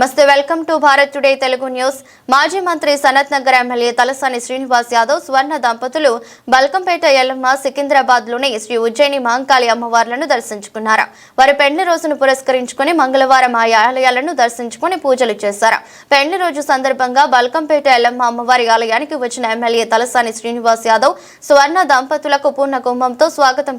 నమస్తే, welcome to Bharat today Telugu news. మాజీ మంత్రి సనత్ నగర్ ఎమ్మెల్యే తలసాని శ్రీనివాస్ యాదవ్ స్వర్ణ దంపతులు బల్కంపేట ఎల్లమ్మ సికింద్రాబాద్ లోని శ్రీ ఉజ్జయిని మహంకాళి అమ్మవార్లను దర్శించుకున్నారు. వారి పెళ్లి రోజును పురస్కరించుకుని మంగళవారం ఆ ఆలయాలను దర్శించుకుని పూజలు చేశారు. పెళ్లి రోజు సందర్భంగా బల్కంపేట ఎల్లమ్మ అమ్మవారి ఆలయానికి వచ్చిన ఎమ్మెల్యే తలసాని శ్రీనివాస్ యాదవ్ స్వర్ణ దంపతులకు పూర్ణ కుంభంతో స్వాగతం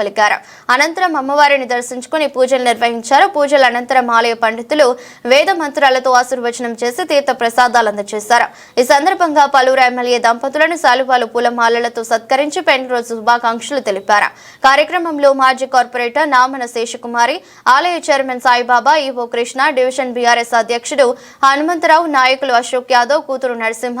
పలికారు. అనంతరం అమ్మవారిని దర్శించుకుని పూజలు నిర్వహించారు. పూజల అనంతరం ఆలయ పండితులు వేద మంత్రాలతో ఆశీర్వచనం చేసి తీర్థ ప్రసాదాలు అందజేశారు. ఈ సందర్భంగా పలువురు ఎమ్మెల్యే దంపతులను శాలువాలు పూలమాలలతో సత్కరించి పెళ్లి రోజు శుభాకాంక్షలు తెలిపారు. కార్యక్రమంలో మాజీ కార్పొరేటర్ నామన శేషకుమారి, ఆలయ chairman Saibaba, EO Krishna, division BRS అధ్యక్షుడు హనుమంతరావు, నాయకులు అశోక్ యాదవ్, కూతురు నరసింహ,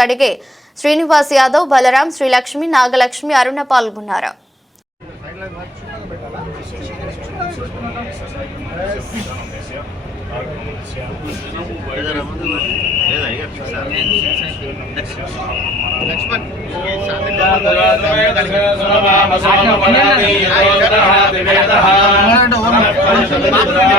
గడిగే శ్రీనివాస్ యాదవ్, బలరాం, శ్రీలక్ష్మి, నాగలక్ష్మి, అరుణ పాల్గొన్నారు.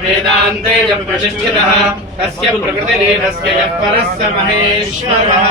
वेदान्ते च प्रतिष्ठितः तस्य प्रकृतिलीनस्य यः परः स महेश्वरः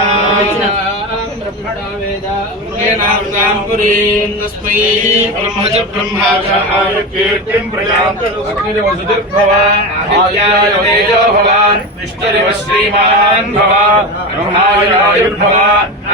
ब्रह्मणा वेदावृतेनावृतां पुरीं तस्मै ब्रह्म च ब्रह्माचार्य कीर्तिं प्रजान्तुर्भव आदित्याय तेजो भव निष्ठरिव श्रीमान् भव ब्रह्मायुर्भव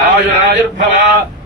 आयुरायुर्भव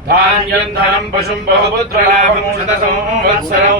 धान्यं धनं पशुं बहुपुत्रलाभं शतसंवत्सरं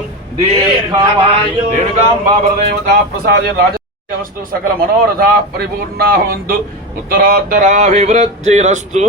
देवता प्रसाद राजस्तु सकल मनोरथा परिपूर्णा भवन्तु उत्तरोत्तराभिवृद्धिरस्तु।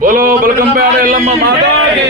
बोलो बलकंपेट एल्लम्मा माता की,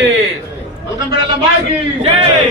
बलकंपेट एल्लम्मा की जय।